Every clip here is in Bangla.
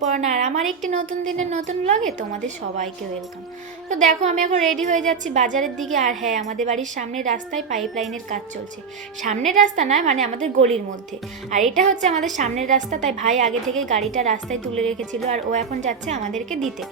ঋতুপর্ণা আর আমার একটি নতুন দিনের নতুন ব্লগে তোমাদের সবাইকে ওয়েলকাম। তো দেখো আমি এখন রেডি হয়ে যাচ্ছি বাজারের দিকে। আর হ্যাঁ, আমাদের বাড়ির সামনের রাস্তায় পাইপলাইনের কাজ চলছে। সামনের রাস্তা নয়, মানে আমাদের গলির মধ্যে। আর এটা হচ্ছে আমাদের সামনের রাস্তা, তাই ভাই আগে থেকে গাড়িটা রাস্তায় তুলে রেখেছিল আর ও এখন যাচ্ছে আমাদেরকে দিতে।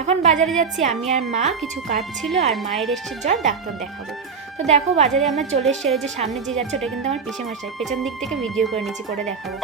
এখন বাজারে যাচ্ছি আমি আর মা, কিছু কাজ ছিল আর মায়ের এসছে জ্বর, ডাক্তার দেখাবো। তো দেখো বাজারে আমরা চলে এসেছি, যে সামনে যে যাচ্ছে ওটা কিন্তু আমার পিসেমশাই, পেছন দিক থেকে ভিডিও করে নিচে করে দেখাবো।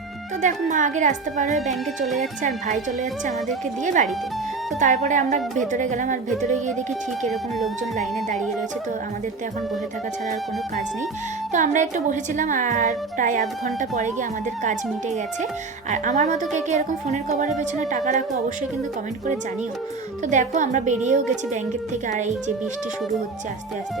তো দেখো মা আগে রাস্তা পার হয়ে ব্যাংকে চলে যাচ্ছে আর ভাই চলে যাচ্ছে আমাদেরকে দিয়ে বাড়িতে। তো তারপরে আমরা ভেতরে গেলাম আর ভেতরে গিয়ে দেখি ঠিক এরকম লোকজন লাইনে দাঁড়িয়ে রয়েছে। তো আমাদের তো এখন বসে থাকা ছাড়া আর কোনো কাজ নেই। তো আমরা একটু বসেছিলাম আর প্রায় আধ ঘন্টা পরে গিয়ে আমাদের কাজ মিটে গেছে। আর আমার মতো কে কে এরকম ফোনের কভারের পেছনে টাকা রাখো অবশ্যই কিন্তু কমেন্ট করে জানিও। তো দেখো আমরা বেরিয়েও গেছি ব্যাংকের থেকে, আর এই যে বৃষ্টি শুরু হচ্ছে আস্তে আস্তে,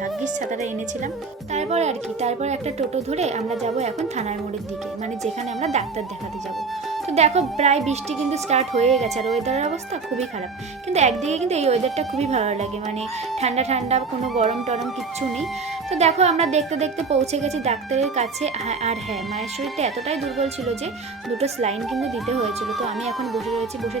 ভাগ্যিস ছাতাটা এনেছিলাম। তারপর আর কি, তারপর একটা টোটো ধরে আমরা যাব এখন থানার মোড়ের দিকে, মানে যেখানে আমরা ডাক্তার দেখাতে যাব। তো দেখো প্রায় বৃষ্টি কিন্তু স্টার্ট হয়ে গেছে আর ওয়েদারের অবস্থা খুবই খারাপ। কিন্তু একদিকে কিন্তু এই ওয়েদারটা খুবই ভালো লাগে, মানে ঠান্ডা ঠান্ডা, কোনো গরম টরম কিচ্ছু নেই। তো দেখো আমরা দেখতে দেখতে পৌঁছে গেছি ডাক্তারের কাছে। আর হ্যাঁ, মায়ের শরীরটা এতটাই দুর্বল ছিল যে দুটো স্লাইন কিন্তু দিতে হয়েছিল। তো আমি এখন বসে রয়েছি, বসে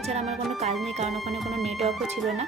ছাড়া আমার কোনো কাজ নেই, কারণ ওখানে কোনো নেটওয়ার্কও ছিল না।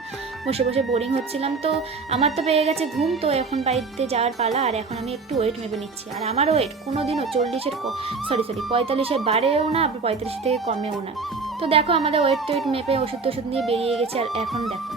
বসে বসে বোরিং হচ্ছিলাম। তো আমার তো পেয়ে গেছে ঘুম, তো এখন বাড়িতে যাওয়ার পালা। আর এখন আমি একটু ওয়েট মেপে নিচ্ছি। আর আমার ওয়েট কোনো দিনও 45-এর বাড়েও না, 45 থেকে কমেও না। তো দেখো আমাদের ওয়েট মেপে ওষুধ নিয়ে বেরিয়ে গেছে। আর এখন দেখো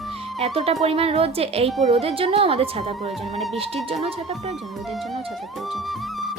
এতটা পরিমাণ রোদ যে এই রোদের জন্য আমাদের ছাতা প্রয়োজন, মানে বৃষ্টির জন্য ছাতা প্রয়োজন, রোদের জন্য ছাতা প্রয়োজন।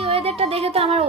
এই ওয়েদারটা দেখে তো আমার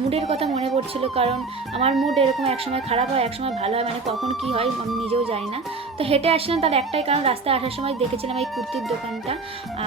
মুডের কথা মনে পড়ছিল, কারণ আমার মুড এরকম একসময় খারাপ হয় একসময় ভালো হয়, মানে কখন কি হয় আমি নিজেও জানি না। তো হেঁটে আসলাম, তার একটাই কারণ, রাস্তায় আসার সময় দেখেছিলাম এই কুর্তির দোকানটা।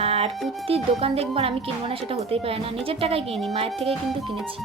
আর কুর্তির দোকান দেখবো আর আমি কিনবো না, সেটা হতেই পারে না। নিজের টাকায় কিনি, মায়ের থেকে কিন্তু কিনেছি।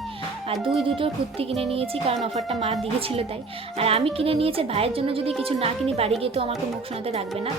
আর দুটো কুর্তি কিনে নিয়েছি, কারণ অফারটা মা দিয়েছিল তাই। আর আমি কিনে নিয়েছি ভাইয়ের জন্য, যদি কিছু না কিনি বাড়ি গিয়ে তো আমাকে মুখ শোনাতে রাখবে না,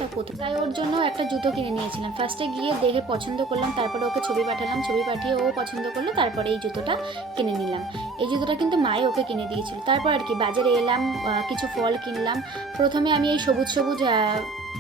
তাই ওর জন্য একটা জুতো কিনে নিয়েছিলাম। ফার্স্টে গিয়ে দেখে পছন্দ করলাম, তারপরে ওকে ছবি পাঠালাম, ছবি পাঠিয়ে ও পছন্দ করলো, তারপরে এই জুতোটা কিনে নিলাম। এই জুতোটা কিন্তু মাই ওকে কিনে দিয়েছিল। তারপর আর কি বাজারে এলাম, কিছু ফল কিনলাম। প্রথমে আমি এই সবুজ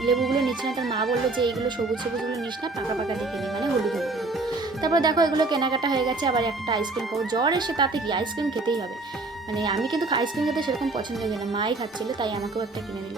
লেবুগুলো নিচ্ছি না, তার মা বললো যে এইগুলো সবুজগুলো নিস না, পাকা পাকা দেখে নিই, মানে হলুদ। তারপর দেখো এগুলো কেনাকাটা হয়ে গেছে। আবার একটা আইসক্রিম খাবো, জ্বর এসে তাতে কি আইসক্রিম খেতেই হবে। মানে আমি কিন্তু আইসক্রিম খেতে সেরকম পছন্দ করি না, মাই খাচ্ছিল তাই আমাকেও একটা কিনে দিল।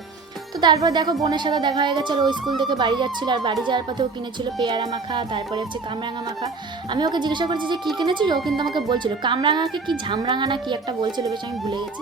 তো তারপর দেখো বোনের সাথে দেখা হয়ে গেছে, আর ওই স্কুল থেকে বাড়ি যাচ্ছিল, আর বাড়ি যাওয়ার পথেও কিনেছিল পেয়ারা মাখা, তারপরে হচ্ছে কামরাঙা মাখা। আমি ওকে জিজ্ঞাসা করছি যে কী কিনেছিল, ও কিন্তু আমাকে বলছিল কামরাঙাকে কি ঝামরাঙা না কি একটা বলছিল, বেশ আমি ভুলে গেছি।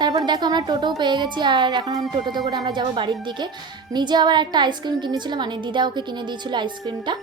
তারপর দেখো আমরা টোটোও পেয়ে গেছি, আর এখন টোটোতে করে আমরা যাবো বাড়ির দিকে। নিজে আবার একটা আইসক্রিম কিনেছিল, মানে দিদা ওকে কিনে দিয়েছিল আইসক্রিমটা।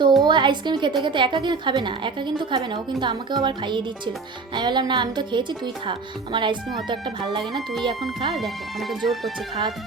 তো ও আইসক্রিম খেতে খেতে একা কিন্তু খাবে না, ও কিন্তু আমাকেও আবার খাইয়ে দিচ্ছিল। আমি বললাম না, আমি তো খেয়েছি, তুই খা, আমার আইসক্রিম অত একটা ভালো লাগে না, তুই এখন খা। দেখো আমাকে জোর করছে,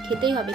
খেতেই হবে।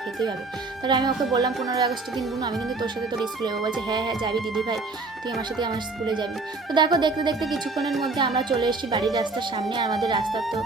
তাহলে আমি ওকে বললাম 15 আগস্টের দিন বোন আমি কিন্তু তোর সাথে তোর স্কুলে যাবো। বলছে হ্যাঁ যাবি দিদি ভাই, তুই আমার সাথে আমার স্কুলে যাবি। তো দেখো দেখতে দেখতে কিছুক্ষণের মধ্যে আমরা চলে এসেছি বাড়ির রাস্তার সামনে। আর আমাদের রাস্তার তো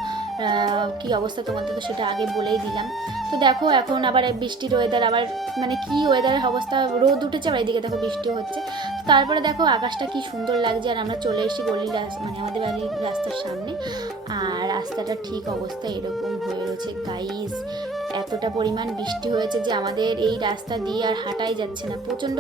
কী অবস্থা তোমাদের তো সেটা আগে বলেই দিলাম। তো দেখো এখন আবার বৃষ্টির ওয়েদার, আবার মানে কি ওয়েদারের অবস্থা, রোদ উঠেছে আবার এদিকে দেখো বৃষ্টিও হচ্ছে। তারপরে দেখো আকাশটা কি সুন্দর লাগছে। আর আমরা চলে এসেছি মানে আমাদের বাড়ির রাস্তার সামনে। আর রাস্তাটা ঠিক অবস্থা এরকম হয়ে রয়েছে গাইস, এতটা পরিমাণ বৃষ্টি হয়েছে যে আমাদের এই রাস্তা দিয়ে আর হাঁটাই যাচ্ছে না,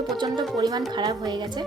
প্রচণ্ড পরিমাণ খারাপ হয়ে গেছে।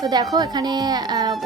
তো দেখো এখানে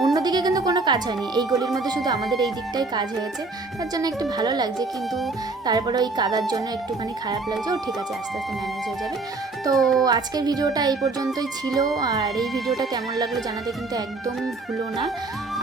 অন্যদিকে কিন্তু কোনো কাজ হয়নি, এই গলির মধ্যে শুধু আমাদের এই দিকটাই কাজ হয়েছে, তার জন্য একটু ভালো লাগছে। কিন্তু তারপরে ওই কাদার জন্য একটুখানি খারাপ লাগছে। ও ঠিক আছে, আস্তে আস্তে ম্যানেজ হয়ে যাবে। তো আজকের ভিডিওটা এই পর্যন্তই ছিল। আর এই ভিডিওটা কেমন লাগলো জানাতে কিন্তু একদম ভুলো না।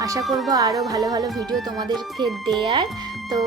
আশা করবো আরও ভালো ভালো ভিডিও তোমাদেরকে দেয়ার। তো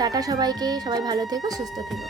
টাটা সবাইকে, সবাই ভালো থেকো, সুস্থ থেকো।